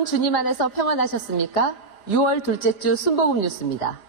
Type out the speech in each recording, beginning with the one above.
여러분 주님 안에서 평안하셨습니까? 6월 둘째 주 순복음 뉴스입니다.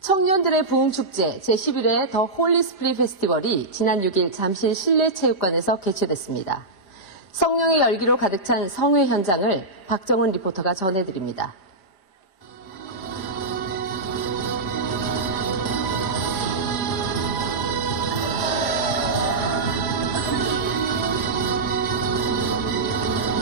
청년들의 부흥축제 제11회 더 홀리 스피릿 페스티벌이 지난 6일 잠실 실내체육관에서 개최됐습니다. 성령의 열기로 가득 찬 성회 현장을 박정은 리포터가 전해드립니다.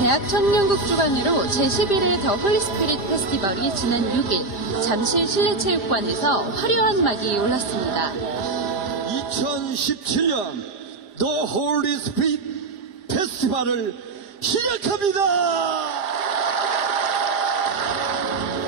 대학 청년국 주관으로 제11회 더 홀리 스피릿 페스티벌이 지난 6일 잠실 실내체육관에서 화려한 막이 올랐습니다. 2017년 더 홀리 스피릿 페스티벌을 시작합니다.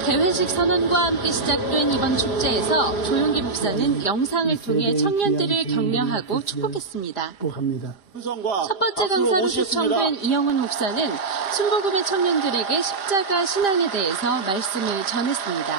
개회식 선언과 함께 시작된 이번 축제에서 조용기 목사는 영상을 통해 청년들을 격려하고 축복했습니다. 첫 번째 강사로 초청된 이영훈 목사는 순복음의 청년들에게 십자가 신앙에 대해서 말씀을 전했습니다.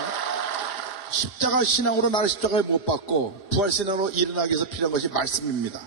십자가 신앙으로 나를 십자가에 못 박고 부활신앙으로 일어나기 위해서 필요한 것이 말씀입니다.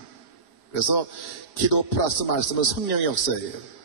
그래서 기도 플러스 말씀은 성령의 역사예요.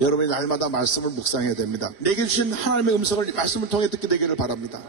여러분이 날마다 말씀을 묵상해야 됩니다. 내게 주신 하나님의 음성을 말씀을 통해 듣게 되기를 바랍니다.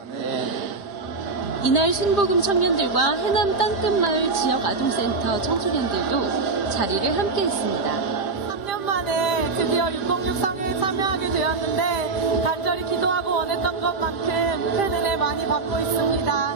이날 순복음 청년들과 해남 땅끝마을 지역 아동센터 청소년들도 자리를 함께했습니다. 3년 만에 드디어 606 상회에 참여하게 되었는데 간절히 기도하고 원했던 것만큼 큰 은혜 많이 받고 있습니다.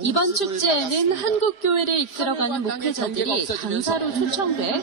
이번 축제에는 한국교회를 이끌어가는 목회자들이 강사로 초청돼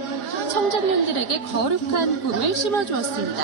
청장년들에게 거룩한 꿈을 심어주었습니다.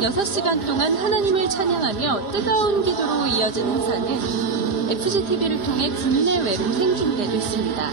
6시간 동안 하나님을 찬양하며 뜨거운 기도로 이어진 행사는 FGTV를 통해 국내외로 생중계됐습니다.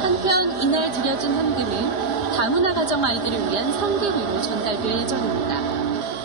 한편 이날 드려진 헌금은 다문화 가정 아이들을 위한 성교비로 전달될 예정입니다.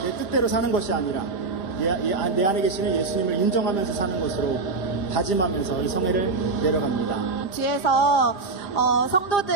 내 뜻대로 사는 것이 아니라 내 안에 계시는 예수님을 인정하면서 사는 것으로 다짐하면서 이 성회를 내려갑니다. 뒤에서 성도들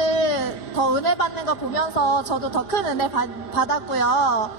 더 은혜 받는 거 보면서 저도 더 큰 은혜 받았고요.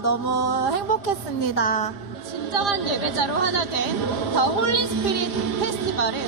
너무 행복했습니다. 진정한 예배자로 하나 된 더 홀리 스피릿 페스티벌은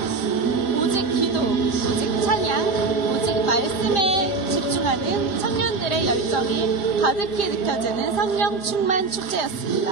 오직 기도, 오직 찬양, 오직 말씀에 집중하는 청년들의 열정이 가득히 느껴지는 성령 충만 축제였습니다.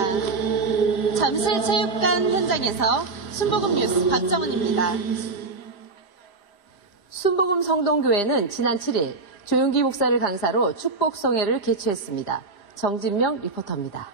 잠실 체육관 현장에서 순복음 뉴스 박정은입니다. 순복음 성동교회는 지난 7일 조용기 목사를 강사로 축복성회를 개최했습니다. 정진명 리포터입니다.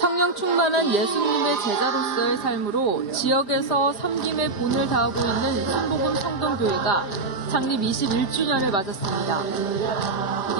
성령 충만한 예수님의 제자로서의 삶으로 지역에서 섬김의 본을 다하고 있는 순복음 성동교회가 창립 21주년을 맞았습니다.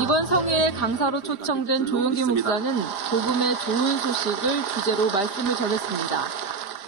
이번 성회에 강사로 초청된 조용기 목사는 복음의 좋은 소식을 주제로 말씀을 전했습니다.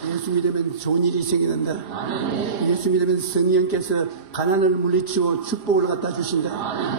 예수 믿으면 좋은 일이 생긴다. 예수 믿으면 성령께서 가난을 물리치고 축복을 갖다 주신다.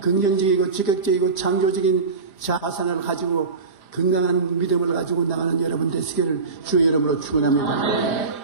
긍정적이고 적극적이고 창조적인 자산을 가지고 건강한 믿음을 가지고 나가는 여러분 되시기를 주의 이름으로 축원합니다.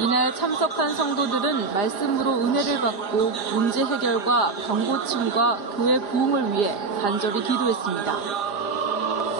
이날 참석한 성도들은 말씀으로 은혜를 받고 문제 해결과 병 고침과 교회 부흥을 위해 간절히 기도했습니다.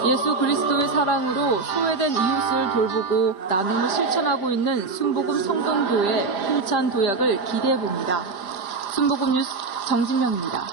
예수 그리스도의 사랑으로 소외된 이웃을 돌보고 나눔을 실천하고 있는 순복음 성동교회의 힘찬 도약을 기대해봅니다. 순복음 뉴스 정진명입니다.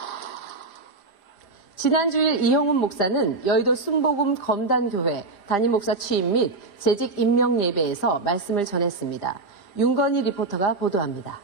지난 주일 이형훈 목사는 여의도 순복음 검단교회 담임 목사 취임 및 재직 임명 예배에서 말씀을 전했습니다. 윤건희 리포터가 보도합니다.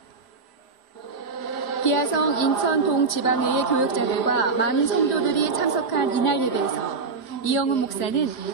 기아성 인천 동지방회의 교역자들과 많은 성도들이 참석한 이날 예배에서 이형훈 목사는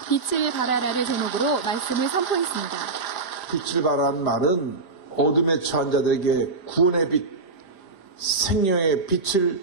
빛을 발하라를 제목으로 말씀을 선포했습니다. 빛을 발하라는 말은 어둠에 처한 자들에게 구원의 빛, 생명의 빛을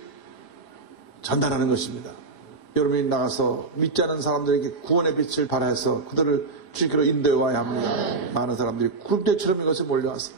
전달하는 것입니다. 여러분이 나가서 믿지 않은 사람들에게 구원의 빛을 발하여서 그들을 주님께로 인도해 와야 합니다. 많은 사람들이 구름대처럼 이것에 몰려와서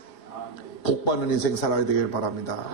복받는 인생 살아야 되길 바랍니다.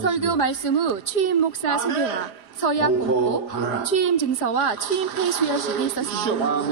설교 말씀 후 취임 목사 소개와 서약 공고, 취임 증서와 취임패 수여식이 있었습니다.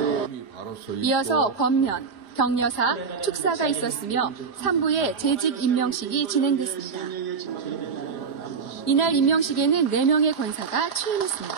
이어서 권면, 격려사, 축사가 있었으며 3부의 재직 임명식이 진행됐습니다. 이날 임명식에는 4명의 권사가 취임했습니다.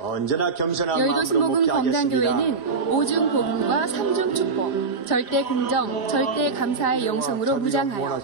언제나 겸손한 여의도 마음으로 순복음 목회하겠습니다. 건강교회는 오중 복음과 삼중 축복, 절대 긍정, 절대 감사의 영성으로 무장하여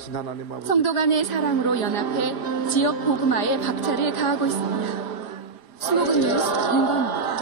성도 간의 사랑으로 연합해 지역 복음화에 박차를 가하고 있습니다. 순복음 뉴스 윤건입니다.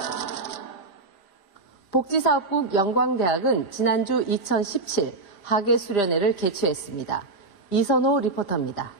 복지사업국 영광대학은 지난주 2017 학예수련회를 개최했습니다. 이선호 리포터입니다.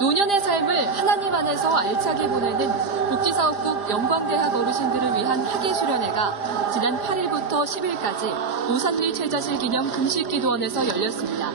노년의 삶을 하나님 안에서 알차게 보내는 복지사업국 영광대학 어르신들을 위한 학예수련회가 지난 8일부터 10일까지 노산리 최자실 기념 금식기도원에서 열렸습니다.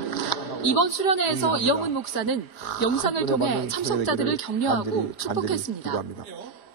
이번 수련회에서 이영훈 목사는 영상을 통해 참석자들을 격려하고 축복했습니다.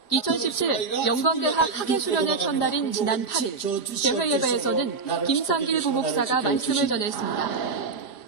2017 영광대학 학예수련회 첫날인 지난 8일 대회 예배에서는 김상길 부목사가 말씀을 전했습니다.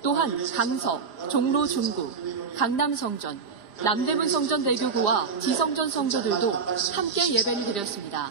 또한 강서, 종로 중구, 강남 성전, 남대문 성전 대교구와 지성전 성도들도 함께 예배를 드렸습니다.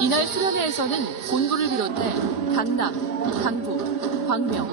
이날 수련회에서는 본부를 비롯해 강남, 강북, 광명,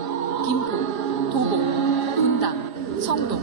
김포, 도봉, 분당, 성동,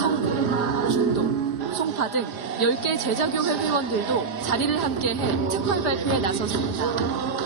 성북, 중동, 송파 등 10개 제자교회 회원들도 자리를 함께해 특활 발표에 나섰습니다.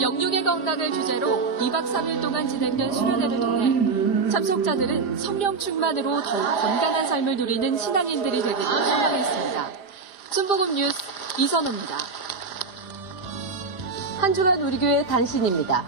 영육의 건강을 주제로 2박 3일 동안 진행된 수련회를 통해 참석자들은 성령 충만으로 더욱 건강한 삶을 누리는 신앙인들이 되기를 소망했습니다. 순복음 뉴스 이선호입니다. 한 주간 우리 교회 단신입니다.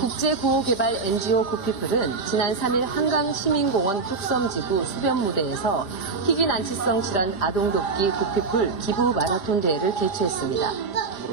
국제구호개발 NGO 구피플은 지난 3일 한강시민공원 뚝섬지구 수변무대에서 희귀난치성 질환 아동돕기 구피플 기부 마라톤 대회를 개최했습니다.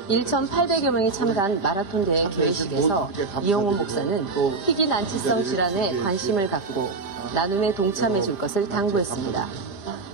1,800여 명이 참가한 마라톤 대회 개회식에서 이영훈 목사는 희귀난치성 질환에 관심을 갖고 나눔에 동참해 줄 것을 당부했습니다.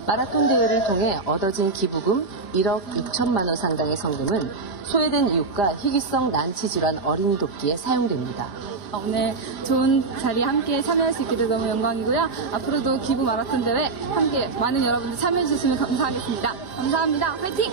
마라톤 대회를 통해 얻어진 기부금 1억 6천만 원 상당의 성금은 소외된 이웃과 희귀성 난치 질환 어린이 돕기에 사용됩니다. 오늘 좋은 자리에 함께 참여할 수 있게 돼서 너무 영광이고요. 앞으로도 기부 마라톤 대회 함께 많은 여러분들 참여해 주시면 감사하겠습니다. 감사합니다. 화이팅!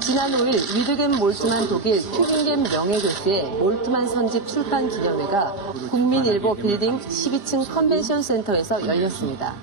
지난 5일 위드겐 몰트만 독일 튜빙겐 명예교수의 몰트만 선집 출판 기념회가 국민일보 빌딩 12층 컨벤션 센터에서 열렸습니다.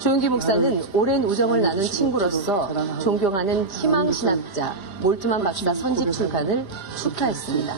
조용기 목사는 오랜 우정을 나눈 친구로서 존경하는 희망신학자 몰트만 박사 선집 출간을 축하했습니다.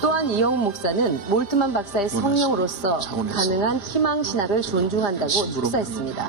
또한 이영훈 목사는 몰트만 박사의 성령으로서 가능한 희망신학을 존중한다고 축사했습니다.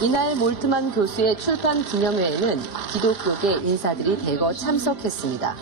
이날 몰트만 교수의 출판 기념회에는 기독교계 인사들이 대거 참석했습니다.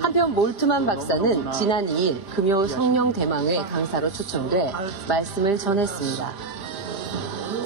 한편 몰트만 박사는 지난 2일 금요 성령 대망회 강사로 초청돼 말씀을 전했습니다.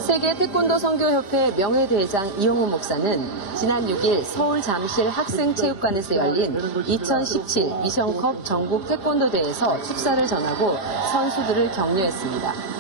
세계 태권도 선교협회 명예대회장 이영훈 목사는 지난 6일 서울 잠실 학생체육관에서 열린 2017 미션컵 전국 태권도대회에서 축사를 전하고 선수들을 격려했습니다.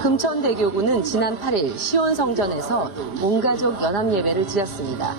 금천대교구는 지난 8일 시온성전에서 온가족 연합예배를 드렸습니다.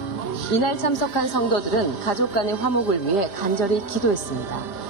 이날 참석한 성도들은 가족 간의 화목을 위해 간절히 기도했습니다.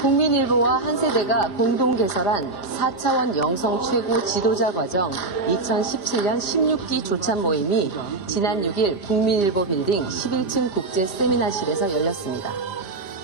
국민일보와 한세대가 공동 개설한 4차원 영성 최고 지도자 과정 2017년 16기 조찬 모임이 지난 6일 국민일보 빌딩 11층 국제 세미나실에서 열렸습니다.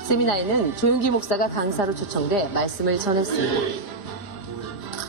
세미나에는 조용기 목사가 강사로 초청돼 말씀을 전했습니다.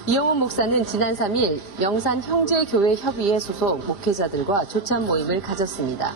이영훈 목사는 지난 3일 영산 형제교회협의회 소속 목회자들과 조찬 모임을 가졌습니다.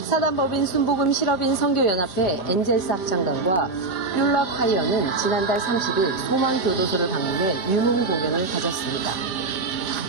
사단법인 순복음 실업인 선교연합회 엔젤스 합창단과 율라파이어는 지난달 30일 소망교도소를 방문해 유문 공연을 가졌습니다.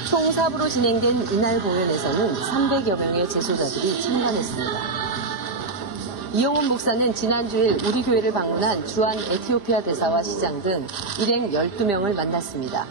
총 4부로 진행된 이날 공연에서는 300여 명의 재소자들이 참관했습니다. 이영훈 목사는 지난주일 우리 교회를 방문한 주한 에티오피아 대사와 시장 등 일행 12명을 만났습니다.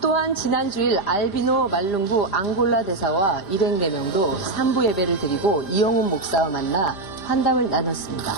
또한 지난주일 알비노 말룽구 앙골라 대사와 일행 4명도 3부 예배를 드리고 이영훈 목사와 만나 환담을 나눴습니다.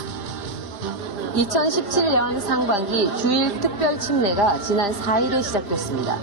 2017년 상반기 주일 특별 침례가 지난 4일에 시작됐습니다.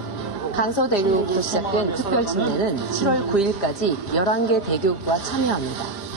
강서대교구부터 시작된 특별 침례는 7월 9일까지 11개 대교구가 참여합니다.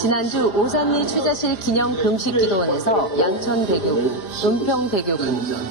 지난주 오산리 최자실 기념 금식기도원에서 양천대교구, 은평대교구,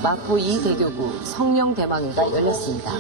마포 2대교구, 성령대망회가 열렸습니다.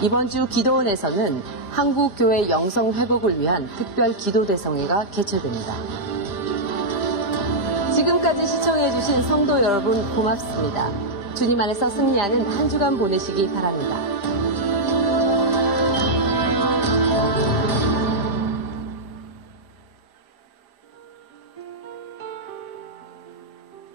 이번 주 기도원에서는 한국교회 영성회복을 위한 특별 기도대성회가 개최됩니다. 지금까지 시청해주신 성도 여러분 고맙습니다. 주님 안에서 승리하는 한 주간 보내시기 바랍니다.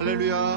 할렐루야.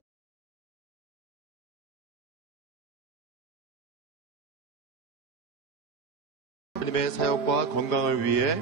하나님의 사역과 건강을 위해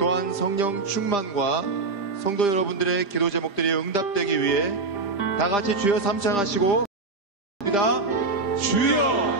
또한 성령 충만과 성도 여러분들의 기도 제목들이 응답되기 위해 다 같이 주여 삼창하시고 주여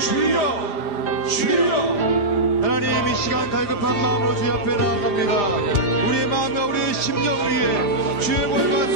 주여 주여. 하나님, 이 시간 갈급한 마음으로 주 앞에 나아갑니다. 우리의 마음과 우리의 심령 위에 주의 볼과